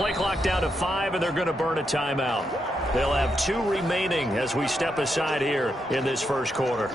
Play clock down to 5, and they're going to burn a timeout. They'll have 2 remaining as we step aside here in this first quarter.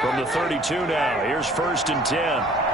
From the 32 now, here's 1st and 10.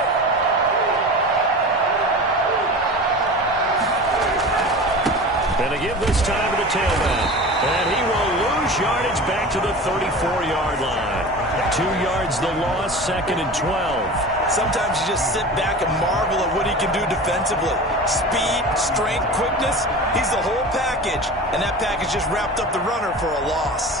And they give this time to the tailback. And he will lose yardage back to the 34-yard line. 2 yards the loss, 2nd and 12. Sometimes you just sit back and marvel at what he can do defensively. Speed, strength, quickness, he's the whole package. And that package just wrapped up the runner for a loss.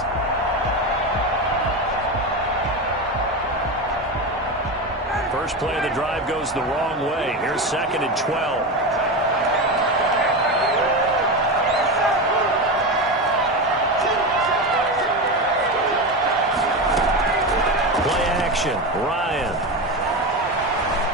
First play of the drive goes the wrong way. Here's 2nd and 12. Ryan.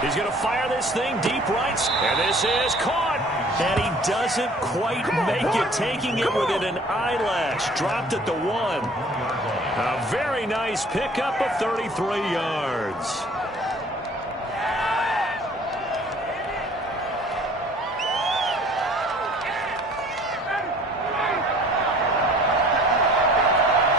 He's going to fire this thing deep right. And this is caught. And he doesn't quite make it, taking it within an eyelash. Dropped at the 1. A very nice pickup of 33 yards.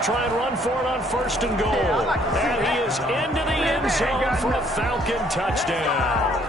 Try and run for it on 1st and goal. And he is into the end zone for a Falcon touchdown.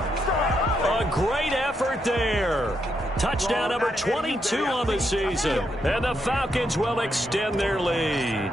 A great effort there. Touchdown number 22 on the season. And the Falcons will extend their lead.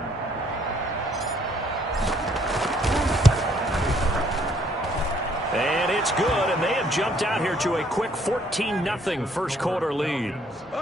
And it's good, and they have jumped out here to a quick 14-0 first quarter lead.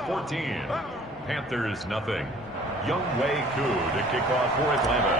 14, Panthers nothing. Young Wei Koo to kick off for Atlanta.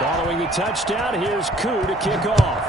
Following the touchdown, here's Koo to kick off.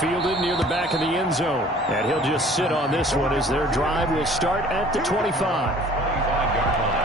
Fielded near the back of the end zone. And he'll just sit on this one as their drive will start at the 25. 25-yard line.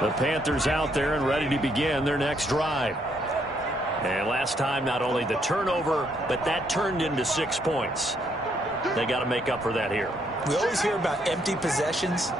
The Panthers out there and ready to begin their next drive. And last time, not only the turnover, but that turned into 6 points. They got to make up for that here. We always hear about empty possessions,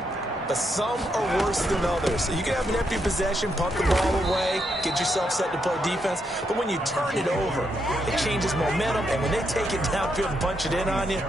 but some are worse than others. So you can have an empty possession, punt the ball away, get yourself set to play defense. But when you turn it over, it changes momentum. And when they take it downfield and punch it in on you,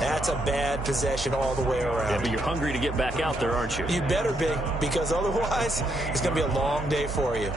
that's a bad possession all the way around. Yeah, but you're hungry to get back out there, aren't you? You better be, because otherwise it's going to be a long day for you.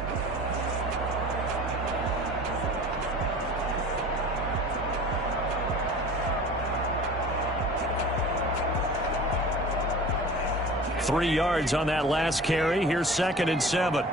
Three yards on that last carry. Here's 2nd and 7.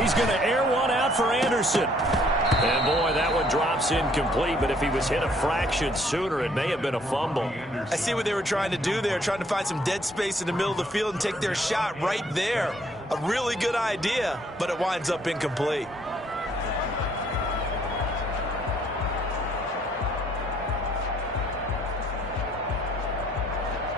He's going to air one out for Anderson. And, boy, that one drops incomplete. But if he was hit a fraction sooner, it may have been a fumble. I see what they were trying to do there, trying to find some dead space in the middle of the field and take their shot right there. A really good idea, but it winds up incomplete.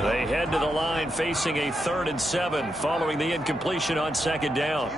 They head to the line facing a 3rd and 7 following the incompletion on 2nd down.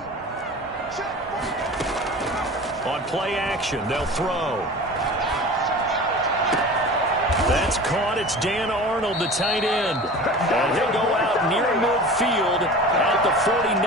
On play action, they'll throw. That's caught. It's Dan Arnold, the tight end. And he'll go out near midfield at the 49.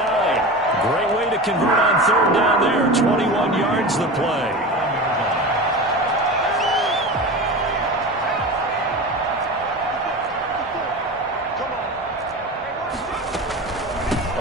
Great way to convert on 3rd down there. 21 yards the play.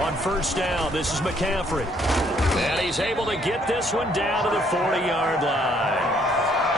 On 1st down, this is McCaffrey. And he's able to get this one down to the 40-yard line.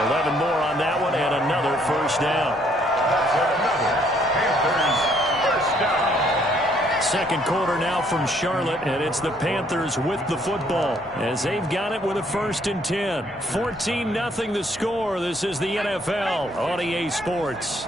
11 more on that one and another 1st down. That's another Panthers 1st down. Second quarter now from Charlotte, and it's the Panthers with the football as they've got it with a 1st and 10. 14-0 the score. This is the NFL on EA Sports.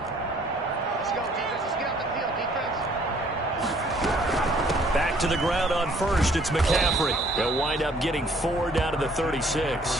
Back to the ground on first. It's McCaffrey. They'll wind up getting 4 down to the 36.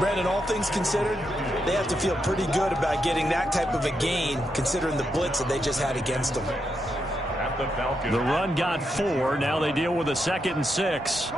Brandon, all things considered, they have to feel pretty good about getting that type of a gain considering the blitz that they just had against them. The run got 4. Now they deal with a 2nd and 6.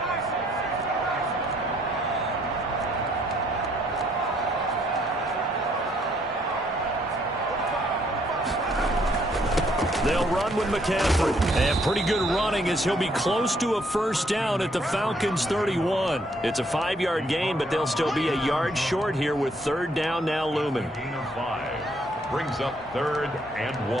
They'll run with McCaffrey. And pretty good running as he'll be close to a 1st down at the Falcons' 31. It's a 5-yard gain, but they'll still be a yard short here with 3rd down now looming. Gain of 5 brings up 3rd and 1.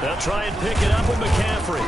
They'll try and pick it up with McCaffrey.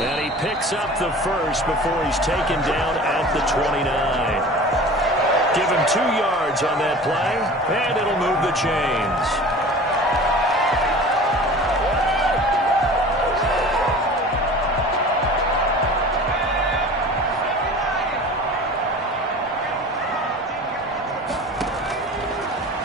And he picks up the 1st before he's taken down at the 29. Give him 2 yards on that play, and it'll move the chains.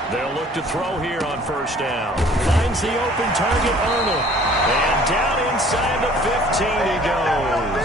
They'll look to throw here on 1st down. Finds the open target, Arnold. And down inside the 15 he goes.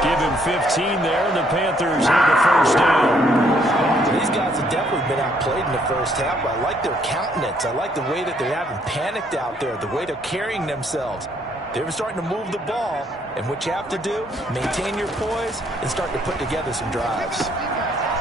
Give him 15 there, and the Panthers have the 1st down. These guys have definitely been outplayed in the 1st half. I like their countenance. I like the way that they haven't panicked out there, the way they're carrying themselves. They're starting to move the ball, and what you have to do, maintain your poise and start to put together some drives.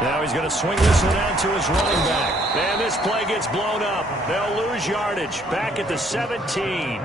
Now he's going to swing this one out to his running back. And this play gets blown up. They'll lose yardage back at the 17.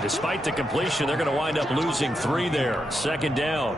Despite the completion, they're going to wind up losing 3 there. 2nd down.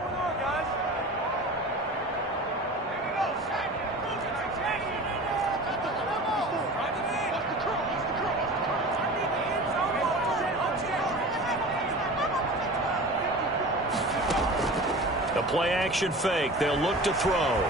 A play action fake. They'll look to throw.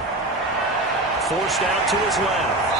Forced out to his left.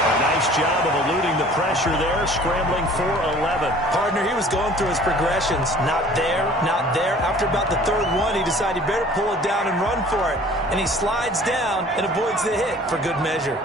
A nice job of eluding the pressure there, scrambling for 11. Partner, he was going through his progressions. Not there, not there. After about the 3rd one, he decided he better pull it down and run for it. And he slides down and avoids the hit for good measure.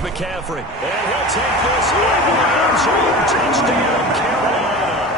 McCaffrey, and he'll take this into the end zone. Touchdown, Carolina.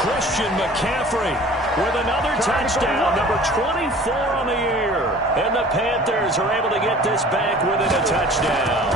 Christian McCaffrey with another touchdown, number 24 on the year. And the Panthers are able to get this back within a touchdown.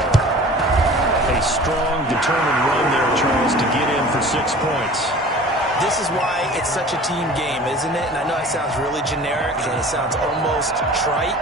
A strong, determined run there, Charles, to get in for 6 points. This is why it's such a team game, isn't it? And I know it sounds really generic and it sounds almost trite,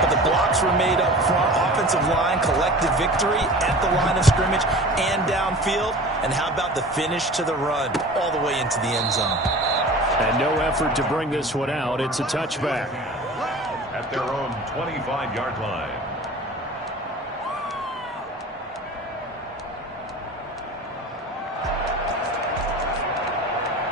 but the blocks were made up front. Offensive line, collective victory at the line of scrimmage and downfield. And how about the finish to the run all the way into the end zone? And no effort to bring this one out. It's a touchback. At their own 25-yard line.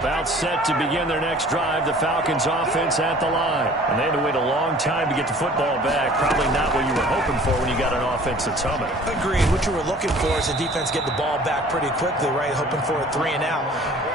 About set to begin their next drive. The Falcons offense at the line. And they had to wait a long time to get the football back. Probably not what you were hoping for when you got an offense that's humming. Agreed. What you were looking for is the defense get the ball back pretty quickly, right? Hoping for a 3 and out.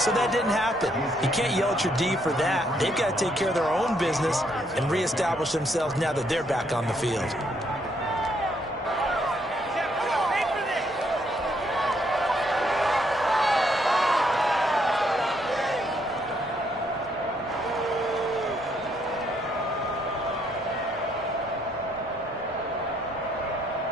So that didn't happen. You can't yell at your D for that. They've got to take care of their own business and reestablish themselves now that they're back on the field.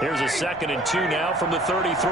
Here's a 2nd and 2 now from the 33.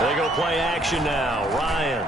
They go play action now. Ryan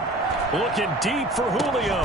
looking deep for Julio.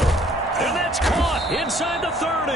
And that's caught inside the 30.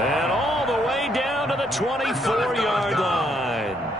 And all the way down to the 24-yard line.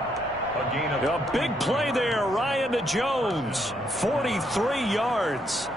A big play there. Ryan to Jones. 43 yards.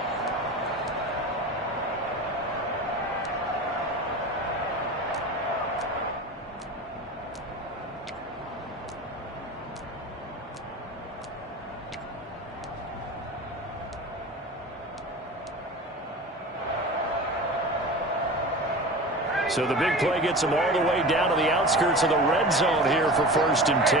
So the big play gets him all the way down to the outskirts of the red zone here for 1st and 10.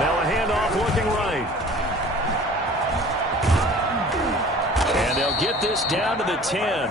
Now a handoff looking right. And they'll get this down to the 10.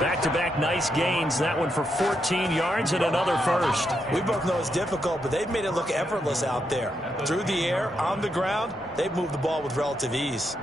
Back-to-back nice gains. That one for 14 yards and another first. We both know it's difficult, but they've made it look effortless out there. Through the air, on the ground, they've moved the ball with relative ease.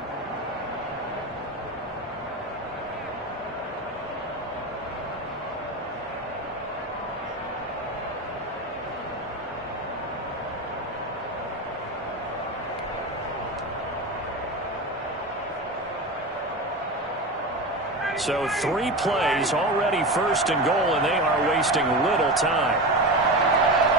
So 3 plays, already 1st and goal, and they are wasting little time.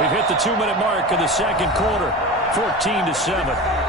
We've hit the 2-minute mark of the 2nd quarter, 14-7.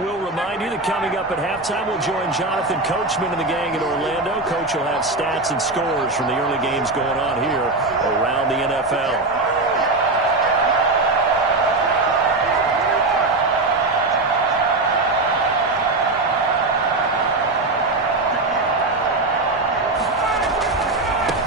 We'll remind you that coming up at halftime, we'll join Jonathan Coachman and the gang in Orlando. Coach will have stats and scores from the early games going on here around the NFL.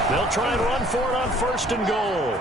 They'll try and run for it on 1st and goal.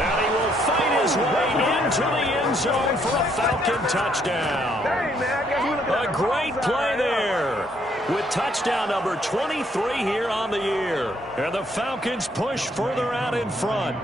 And he will fight his way into the end zone for a Falcon touchdown. A great play there with touchdown number 23 here on the year. And the Falcons push further out in front.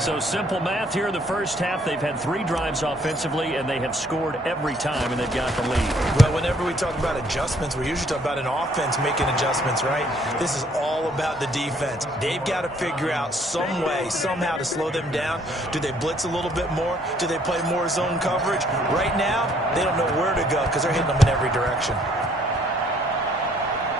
So simple math here in the first half. They've had 3 drives offensively, and they have scored every time, and they've got the lead. Well, whenever we talk about adjustments, we usually talk about an offense making adjustments, right? This is all about the defense. They've got to figure out some way, somehow to slow them down. Do they blitz a little bit more? Do they play more zone coverage? Right now, they don't know where to go because they're hitting them in every direction.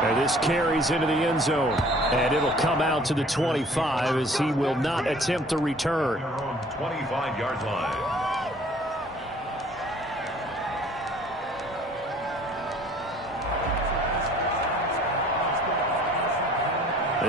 And this carries into the end zone. And it'll come out to the 25 as he will not attempt to return. 25-yard line.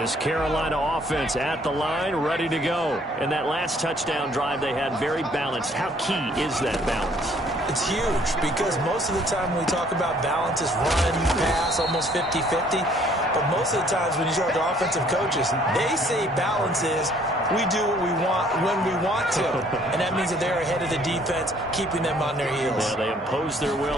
This Carolina offense at the line, ready to go. And that last touchdown drive they had very balanced. How key is that balance? It's huge because most of the time when we talk about balance is run, pass, almost 50-50. But most of the times when you talk to offensive coaches, they say balance is we do what we want when we want to. And that means that they're ahead of the defense, keeping them on their heels. Yeah, they imposed their will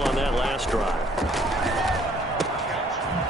on that last drive.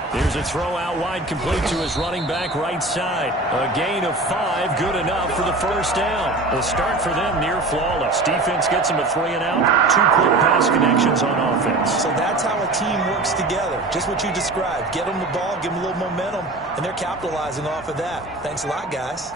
Here's a throw out wide, complete to his running back right side. A gain of 5, good enough for the first down. The start for them near flawless. Defense gets them a 3 and out. 2 quick pass connections on offense. So that's how a team works together. Just what you described. Get them the ball, give them a little momentum, and they're capitalizing off of that. Thanks a lot, guys.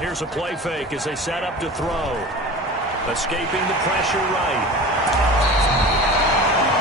Here's a play fake as they set up to throw. Escaping the pressure right.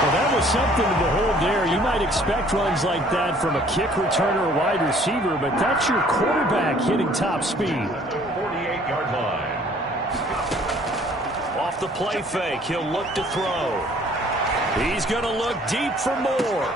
Well, that was something to behold there. You might expect runs like that from a kick returner or wide receiver, but that's your quarterback hitting top speed. 48-yard line. Off the play fake, he'll look to throw. He's going to look deep for more.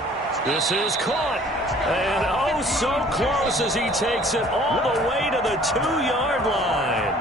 This is caught. And oh, so close as he takes it all the way to the 2-yard line.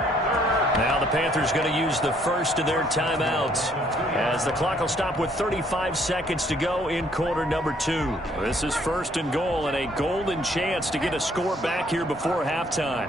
Now the the Panthers going to use the first of their timeouts as the clock will stop with 35 seconds to go in quarter number 2. This is first and goal and a golden chance to get a score back here before halftime.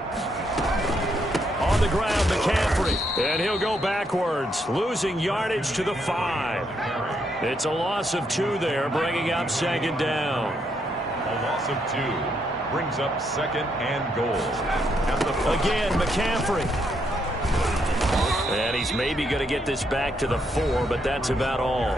On the ground, McCaffrey, and he'll go backwards, losing yardage to the 5. It's a loss of 2 there, bringing up second down. A loss of 2 brings up second and goal. Again, McCaffrey. And he's maybe going to get this back to the 4, but that's about all.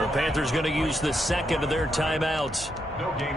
The Panthers going to use the second of their timeouts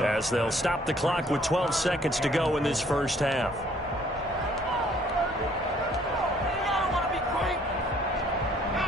as they'll stop the clock with 12 seconds to go in this first half.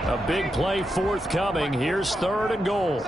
A big play forthcoming. Here's third and goal.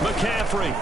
McCaffrey.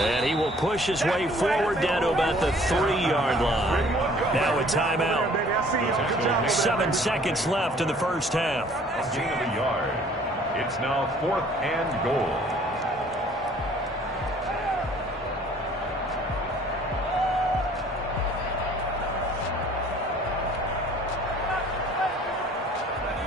And he will push his way forward down to about the 3-yard line. Now a timeout. 7 seconds left in the first half. Gain of a yard. It's now 4th and goal.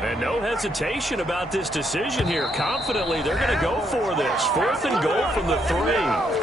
And no hesitation about this decision here. Confidently, they're going to go for this. 4th and goal from the 3.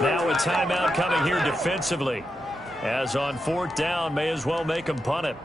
Now a timeout coming here defensively. As on 4th down, may as well make them punt it.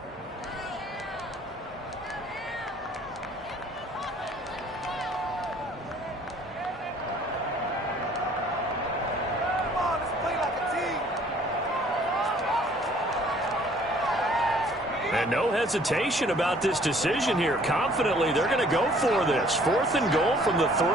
And no hesitation about this decision here. Confidently, they're going to go for this. 4th and goal from the 3.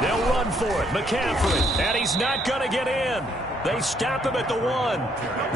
They'll run for it. McCaffrey. And he's not going to get in. They stop him at the 1.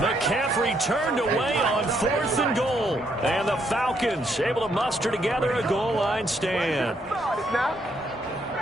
McCaffrey turned away on 4th and goal. And the Falcons able to muster together a goal line stand.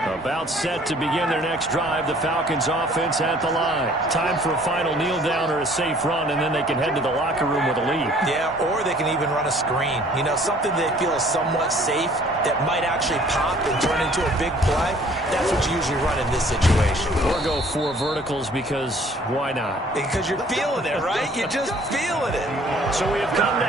About set to begin their next drive. The Falcons offense at the line. Time for a final kneel down or a safe run, and then they can head to the locker room with a lead. Yeah, or they can even run a screen. You know, something they feel is somewhat safe that might actually pop and turn into a big play. That's what you usually run in this situation. Or go 4 verticals because why not? Because you're feeling it, right? You're just feeling it. So we have come to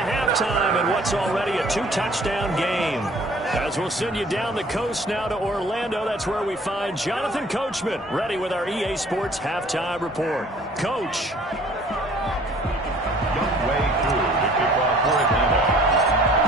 halftime in what's already a 2-touchdown game. As we'll send you down the coast now to Orlando, that's where we find Jonathan Coachman ready with our EA Sports Halftime Report. Coach.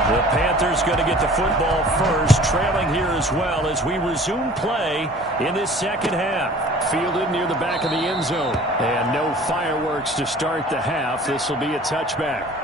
The Panthers going to get the football first, trailing here as well as we resume play in this second half. Fielded near the back of the end zone. And no fireworks to start the half. This will be a touchback.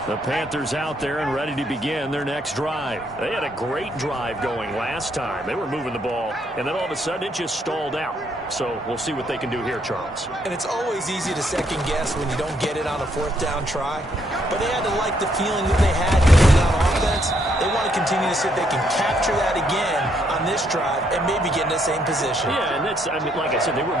The Panthers out there and ready to begin their next drive. They had a great drive going last time. They were moving the ball, and then all of a sudden it just stalled out. So we'll see what they can do here, Charles. And it's always easy to second guess when you don't get it on a 4th down try. But they had to like the feeling that they had going on offense. They want to continue to see if they can capture that again on this drive and maybe get in the same position. Yeah, and that's, I mean, like I said, they were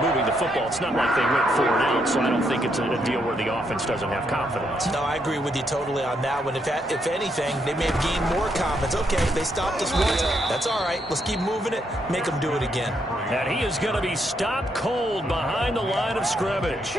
moving the football. It's not like they went 4 and out, so I don't think it's a deal where the offense doesn't have confidence. No, I agree with you totally on that one. If anything, they may have gained more confidence. Okay, they stopped us once. That's all right. Let's keep moving it. Make them do it again. And he is going to be stopped cold behind the line of scrimmage.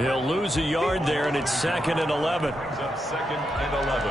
He'll lose a yard there, and it's 2nd and 11. Brings up 2nd and 11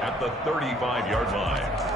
at the 35-yard line.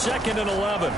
2nd and 11.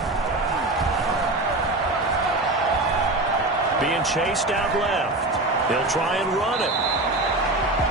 Being chased out left. He'll try and run it.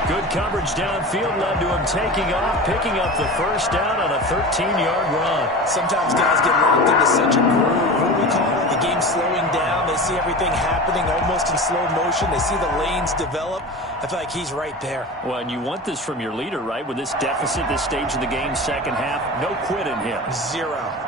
Good coverage downfield led to him taking off, picking up the first down on a 13-yard run. Sometimes guys get locked into such a groove. What do we call it? The game's slowing down. They see everything happening almost in slow motion. They see the lanes develop. I feel like he's right there. Well, and you want this from your leader, right? With this deficit, this stage of the game, second half, no quit in him. 0.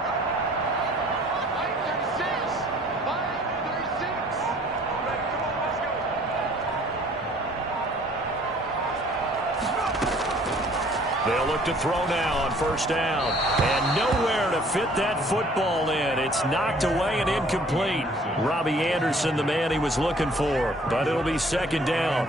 They'll look to throw now on first down. And nowhere to fit that football in. It's knocked away and incomplete. Robbie Anderson, the man he was looking for. But it'll be second down.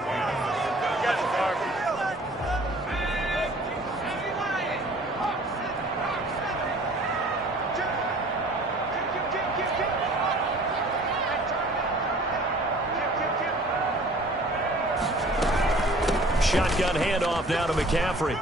Shotgun handoff now to McCaffrey.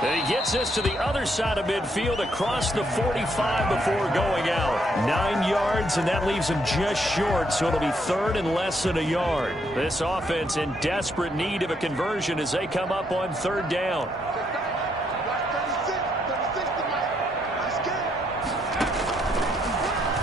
And he gets this to the other side of midfield across the 45 before going out. 9 yards, and that leaves him just short, so it'll be third and less than a yard. This offense in desperate need of a conversion as they come up on third down.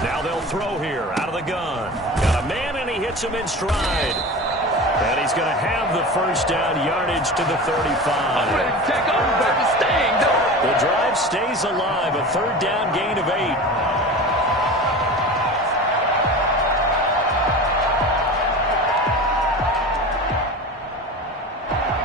Now they'll throw here out of the gun. Got a man, and he hits him in stride. And he's going to have the first down, yardage to the 35. I'm ready to take over, baby. Staying, though. The drive stays alive. A third down gain of 8.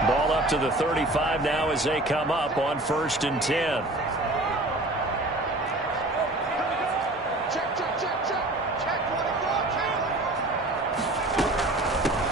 Ball up to the 35 now as they come up on 1st and 10.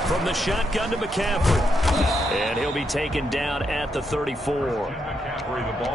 From the shotgun to McCaffrey. And he'll be taken down at the 34.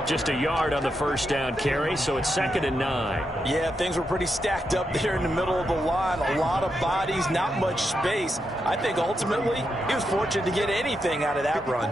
Just a yard on the first down carry, so it's 2nd and 9. Yeah, things were pretty stacked up there in the middle of the line. A lot of bodies, not much space. I think ultimately he was fortunate to get anything out of that run.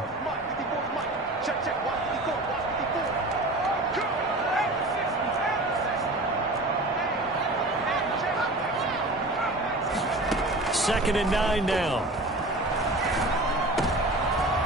Second and 9 now.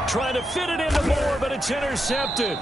Trying to fit it into Moore, but it's intercepted.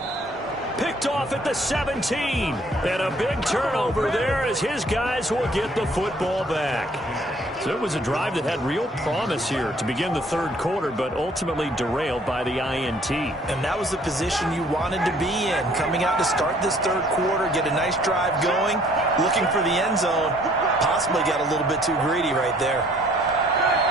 Picked off at the 17. And a big turnover there as his guys will get the football back. So it was a drive that had real promise here to begin the third quarter, but ultimately derailed by the INT. And that was the position you wanted to be in. Coming out to start this third quarter, get a nice drive going, looking for the end zone. Possibly got a little bit too greedy right there.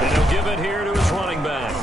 And he'll give it here to his running back.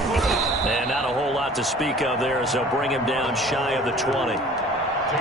And not a whole lot to speak of there as they'll bring him down shy of the 20.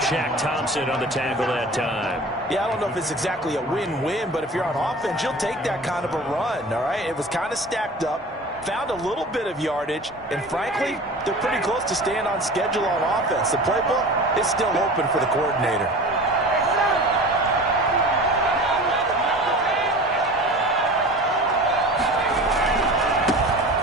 Shaq Thompson on the tackle that time. Yeah, I don't know if it's exactly a win-win, but if you're on offense, you'll take that kind of a run, all right? It was kind of stacked up, found a little bit of yardage, and frankly, they're pretty close to staying on schedule on offense. The playbook is still open for the coordinator.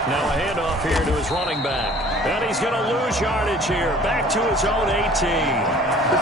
Now a handoff here to his running back. And he's going to lose yardage here. Back to his own 18.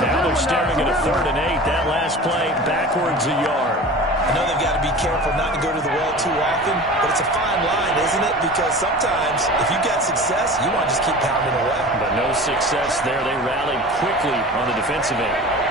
Now they're staring at a 3rd and 8. That last play backwards a yard. I know they've got to be careful not to go to the well too often, but it's a fine line, isn't it? Because sometimes if you've got success, you want to just keep pounding away. But no success there. They rallied quickly on the defensive end.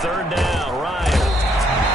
Third down, Ryan.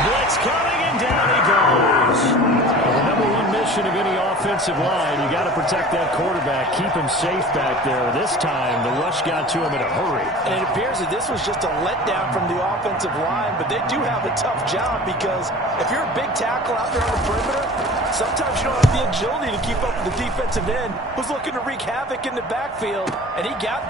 Blitz coming, and down he goes. Well, the number one mission of any offensive line, you got to protect that quarterback, keep him safe back there. This time, the rush got to him in a hurry. And it appears that this was just a letdown from the offensive line, but they do have a tough job because if you're a big tackle out there on the perimeter, sometimes you don't have the agility to keep up with the defensive end who's looking to wreak havoc in the backfield, and he got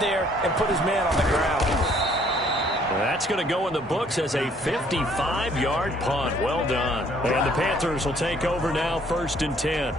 there and put his man on the ground. That's going to go in the books as a 55-yard punt. Well done. And the Panthers will take over now, 1st and 10.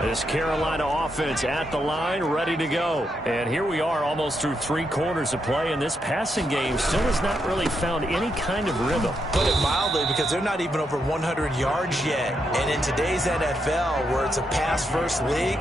This Carolina offense at the line, ready to go. And here we are almost through 3 quarters of play, and this passing game still has not really found any kind of rhythm. Put it mildly, because they're not even over 100 yards yet. And in today's NFL, where it's a pass-first league,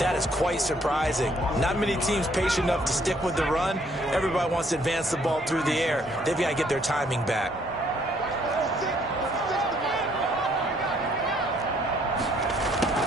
that is quite surprising. Not many teams patient enough to stick with the run. Everybody wants to advance the ball through the air. They've got to get their timing back.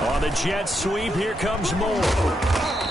On the jet sweep, here comes Moore.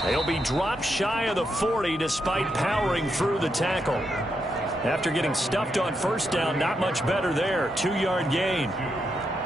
They'll be dropped shy of the 40 despite powering through the tackle. After getting stuffed on first down, not much better there. 2-yard gain.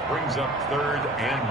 Brings up 3rd and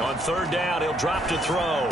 9. On 3rd down, he'll drop to throw.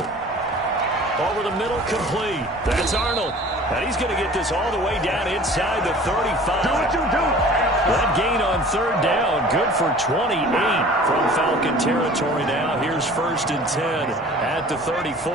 Over the middle, complete. That's Arnold. And he's going to get this all the way down inside the 35. That gain on 3rd down, good for 28 from Falcon territory now. Here's 1st and 10 at the 34.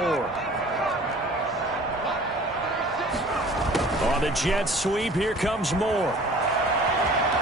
On the jet sweep, here comes Moore.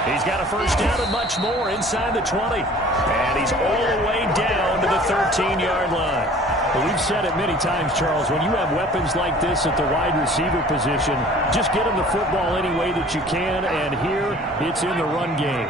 He's got a first down and much more inside the 20. And he's all the way down to the 13-yard line. Well, we've said it many times, Charles, when you have weapons like this at the wide receiver position, just get them the football any way that you can, and here it's in the run game.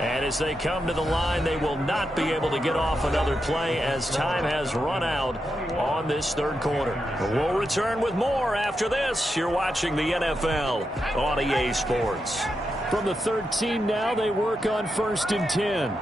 And as they come to the line, they will not be able to get off another play as time has run out on this 3rd quarter. We'll return with more after this. You're watching the NFL on EA Sports. From the 13 now, they work on 1st and 10.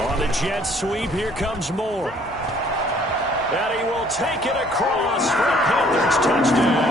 On the jet sweep, here comes Moore. And he will take it across for a Panthers touchdown.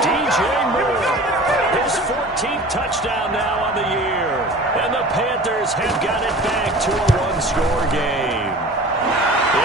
DJ Moore, his 14th touchdown now on the year. And the Panthers have got it back to a 1-score game.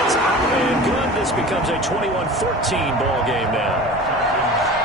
It's up and good. This becomes a 21-14 ball game now.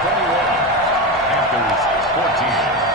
21, Panthers 14.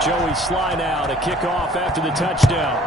Joey Sly now to kick off after the touchdown.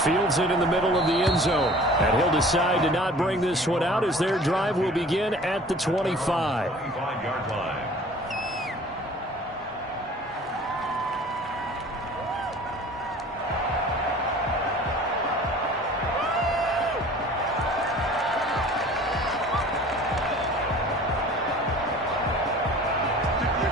Fields it in the middle of the end zone. And he'll decide to not bring this one out as their drive will begin at the 25. 25-yard line.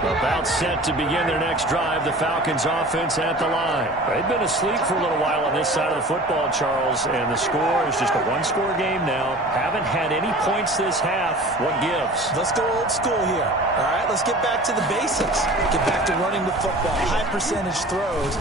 About set to begin their next drive, the Falcons offense at the line. They've been asleep for a little while on this side of the football, Charles, and the score is just a 1-score game now. Haven't had any points this half. What gives? Let's go old school here. All right, let's get back to the basics. Get back to running the football, high percentage throws.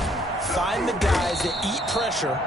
Find the guys that eat pressure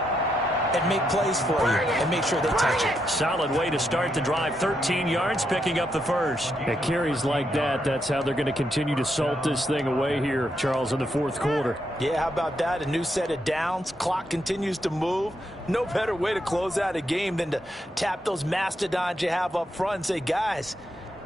and make plays for you and make sure they touch it. Solid way to start the drive. 13 yards, picking up the first. At carries like that, that's how they're going to continue to salt this thing away here, Charles, in the 4th quarter. Yeah, how about that? A new set of downs. Clock continues to move. No better way to close out a game than to tap those mastodons you have up front and say, guys,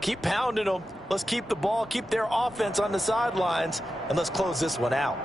keep pounding them. Let's keep the ball, keep their offense on the sidelines, and let's close this one out.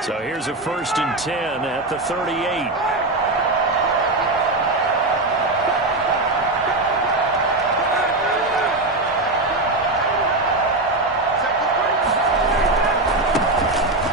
So here's a 1st and 10 at the 38.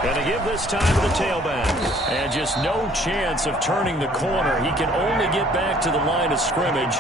And to give this time to the tailback. And just no chance of turning the corner. He can only get back to the line of scrimmage.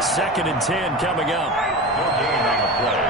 2nd and 10 coming up. No gain on the play.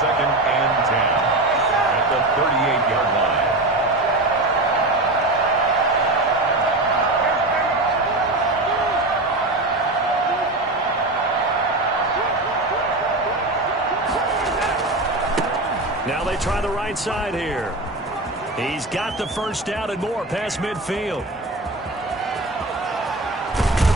2nd and 10 at the 38-yard line. Now they try the right side here. He's got the first down and more past midfield.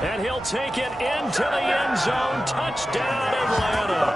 And he'll take it into the end zone. Touchdown, Atlanta.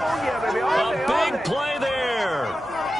A big play there.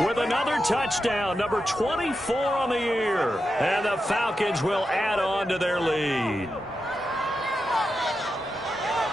with another touchdown, number 24 on the year. And the Falcons will add on to their lead.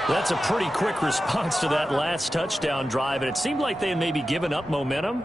That's a pretty quick response to that last touchdown drive, and it seemed like they had maybe given up momentum.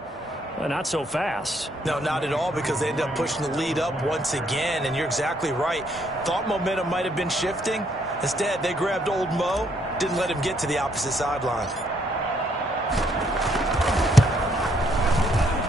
Not so fast. No, not at all, because they ended up pushing the lead up once again, and you're exactly right. Thought momentum might have been shifting. Instead, they grabbed old Mo, didn't let him get to the opposite sideline.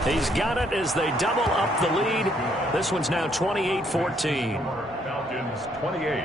He's got it as they double up the lead. This one's now 28-14. Falcons 28,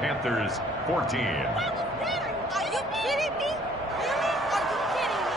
Panthers 14. Are you kidding me? Are you kidding me?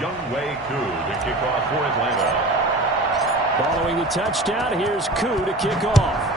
Young Wei Koo to kick off for Atlanta. Following the touchdown, here's Koo to kick off.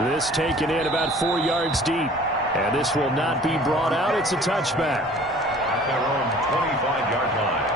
This taken in about 4 yards deep. And this will not be brought out. It's a touchback. At their own 25-yard line.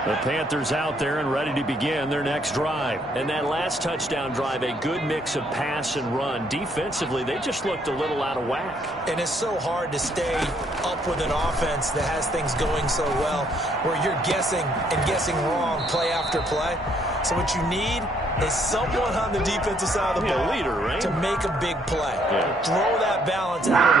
The Panthers out there and ready to begin their next drive. And that last touchdown drive, a good mix of pass and run. Defensively, they just looked a little out of whack. And it's so hard to stay up with an offense that has things going so well, where you're guessing and guessing wrong play after play. So what you need is someone on the defensive side of the ball leader, right? to make a big play. Throw that balance out of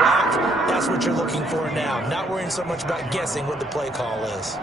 whack. That's what you're looking for now. Not worrying so much about guessing what the play call is.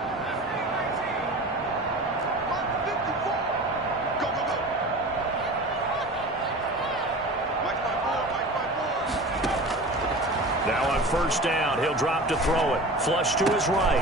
First down, he'll drop to throw it. Flush to his right.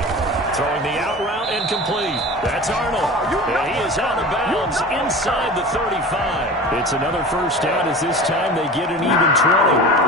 Throwing the out route and complete. That's Arnold. And he is out of bounds inside the 35. It's another first down as this time they get an even 20.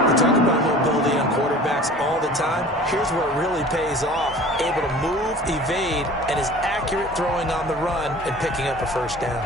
We talk about mobility on quarterbacks all the time. Here's where it really pays off. Able to move, evade, and is accurate throwing on the run and picking up a first down.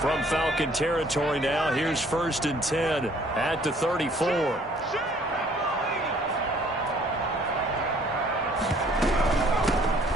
From Falcon territory now, here's 1st and 10 at the 34.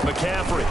McCaffrey.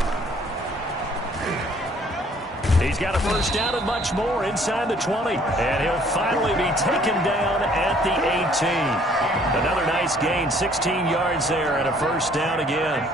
He's got a first down and much more inside the 20. And he'll finally be taken down at the 18. Another nice gain, 16 yards there and a first down again.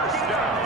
First down.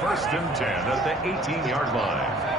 1st and 10 at the 18-yard line.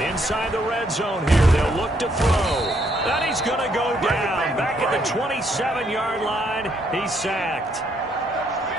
Inside the red zone here, they'll look to throw. And he's going to go down. Back at the 27-yard line, he's sacked.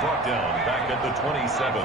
Brought down back at the 27.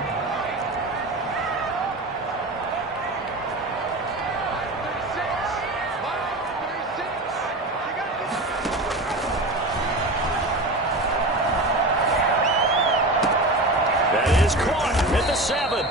That is caught at the 7.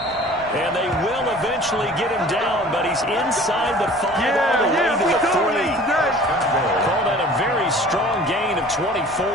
And they will eventually get him down, but he's inside the 5 all the way to the 3. Call that a very strong gain of 24.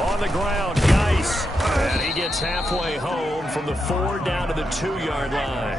On the ground, Geis. And he gets halfway home from the 4 down to the 2-yard line.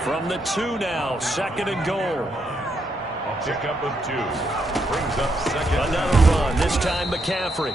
From the 2 now, 2nd and goal. A pickup of 2. Brings up 2nd. Another run, this time McCaffrey.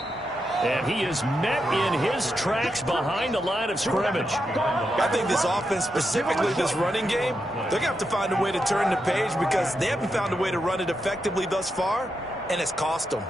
And he is met in his tracks behind the line of scrimmage. I think this offense, specifically this running game, they're going to have to find a way to turn the page because they haven't found a way to run it effectively thus far, and it's cost them.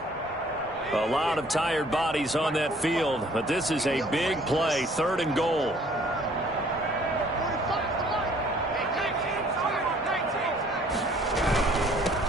A lot of tired bodies on that field, but this is a big play, 3rd and goal.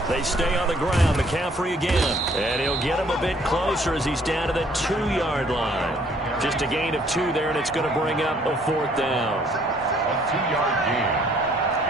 They stay on the ground, McCaffrey again, and he'll get him a bit closer as he's down to the 2-yard line. Just a gain of 2 there, and it's going to bring up a 4th down. A 2-yard gain.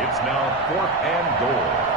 It's now 4th and goal.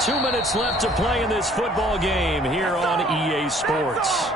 2 minutes left to play in this football game here on EA Sports.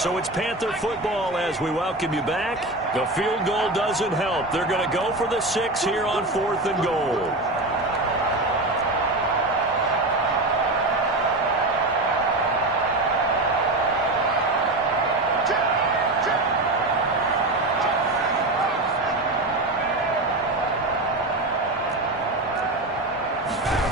So it's Panther football as we welcome you back. The field goal doesn't help. They're going to go for the 6 here on 4th and goal.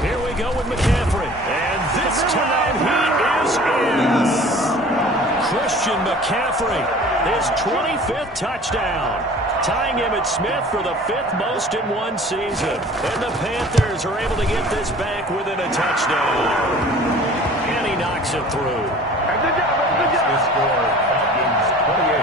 Here we go with McCaffrey. And this time he is in. Christian McCaffrey, his 25th touchdown, tying Emmitt Smith for the 5th most in one season. And the Panthers are able to get this back within a touchdown. And he knocks it through. That's the score. Falcons 28,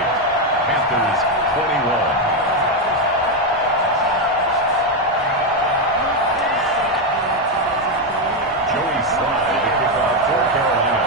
Panthers 21. Slide to kick off for Carolina.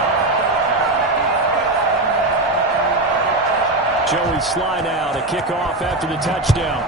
Joey Slide out to kick off after the touchdown.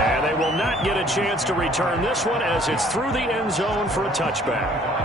And they will not get a chance to return this one as it's through the end zone for a touchback.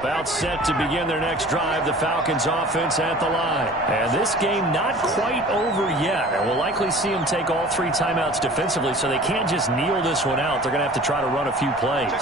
About set to begin their next drive, the Falcons offense at the line. And this game not quite over yet. And we'll likely see them take all 3 timeouts defensively, so they can't just kneel this one out. They're going to have to try to run a few plays.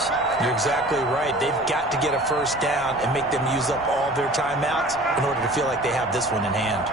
You're exactly right. They've got to get a first down and make them use up all their timeouts in order to feel like they have this one in hand.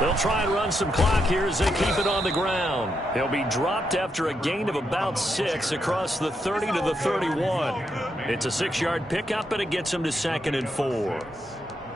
They'll try and run some clock here as they keep it on the ground. He'll be dropped after a gain of about 6 across the 30 to the 31. It's a 6-yard pickup, and it gets him to 2nd and 4.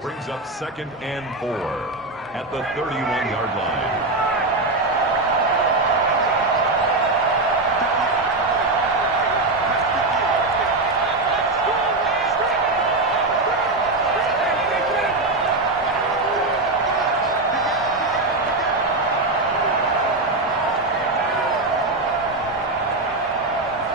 Brings up 2nd and 4 at the 31-yard line.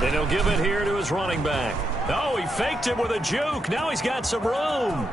And he'll give it here to his running back. Oh, he faked it with a juke. Now he's got some room.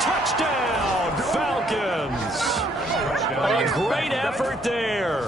Touchdown, Falcons. A great effort there.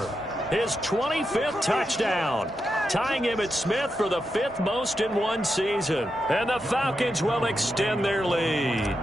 His 25th touchdown, tying Emmitt Smith for the 5th most in one season. And the Falcons will extend their lead.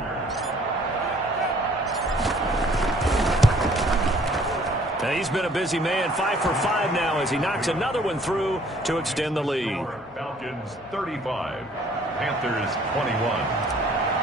And he's been a busy man, 5 for 5 now as he knocks another one through to extend the lead. Falcons 35, Panthers 21.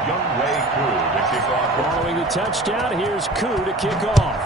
Young Wei Koo to kick off. Following the touchdown, here's Koo to kick off.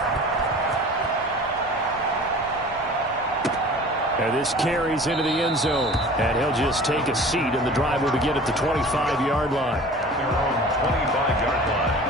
And this carries into the end zone. And he'll just take a seat, and the drive will begin at the 25-yard line. Their own 25-yard line.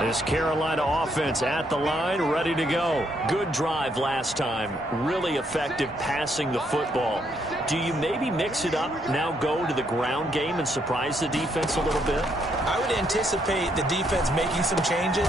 This Carolina offense at the line, ready to go. Good drive last time. Really effective passing the football. Do you maybe mix it up, now go to the ground game and surprise the defense a little bit? I would anticipate the defense making some changes,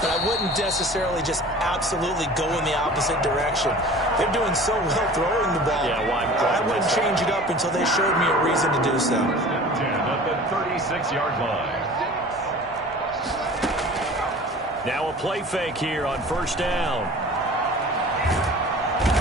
but I wouldn't necessarily just absolutely go in the opposite direction. They're doing so well throwing the ball. Yeah, I wouldn't change it up until they showed me a reason to do so. 10 at the 36-yard line. Now a play fake here on first down.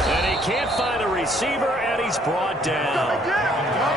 And he can't find a receiver, and he's brought down.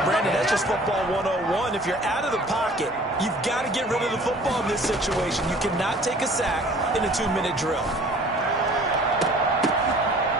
Brandon, that's just football 101. If you're out of the pocket, you've got to get rid of the football in this situation. You cannot take a sack in a 2-minute drill.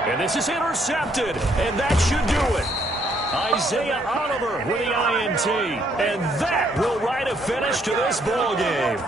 And this is intercepted, and that should do it. Isaiah Oliver with the INT, and that will write a finish to this ball game.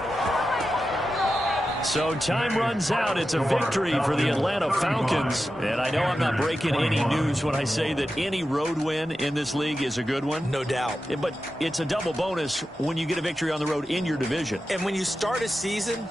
So time runs out. It's a victory for the Atlanta Falcons. And I know I'm not breaking any news when I say that any road win in this league is a good one. No doubt. But it's a double bonus when you get a victory on the road in your division. And when you start a season,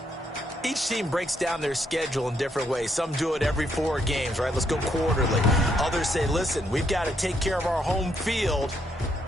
each team breaks down their schedule in different ways. Some do it every 4 games, right? Let's go quarterly. Others say, listen, we've got to take care of our home field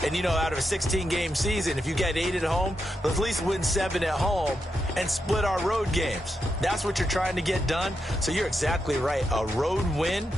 And, you know, out of a 16-game season, if you get 8 at home, let's at least win 7 at home and split our road games. That's what you're trying to get done. So you're exactly right. A road win,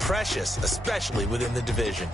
precious, especially within the division.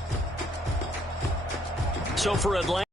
So for Atlanta,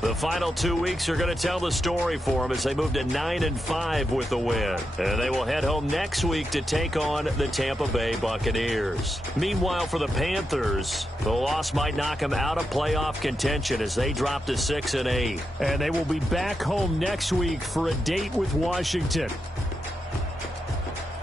the final 2 weeks are going to tell the story for them as they move to 9-5 with the win. And they will head home next week to take on the Tampa Bay Buccaneers. Meanwhile, for the Panthers, the loss might knock them out of playoff contention as they drop to 6-8. And they will be back home next week for a date with Washington.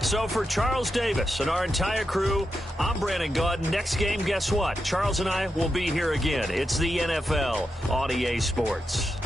So for Charles Davis and our entire crew, I'm Brandon Gaudin. Next game, guess what? Charles and I will be here again. It's the NFL on EA Sports.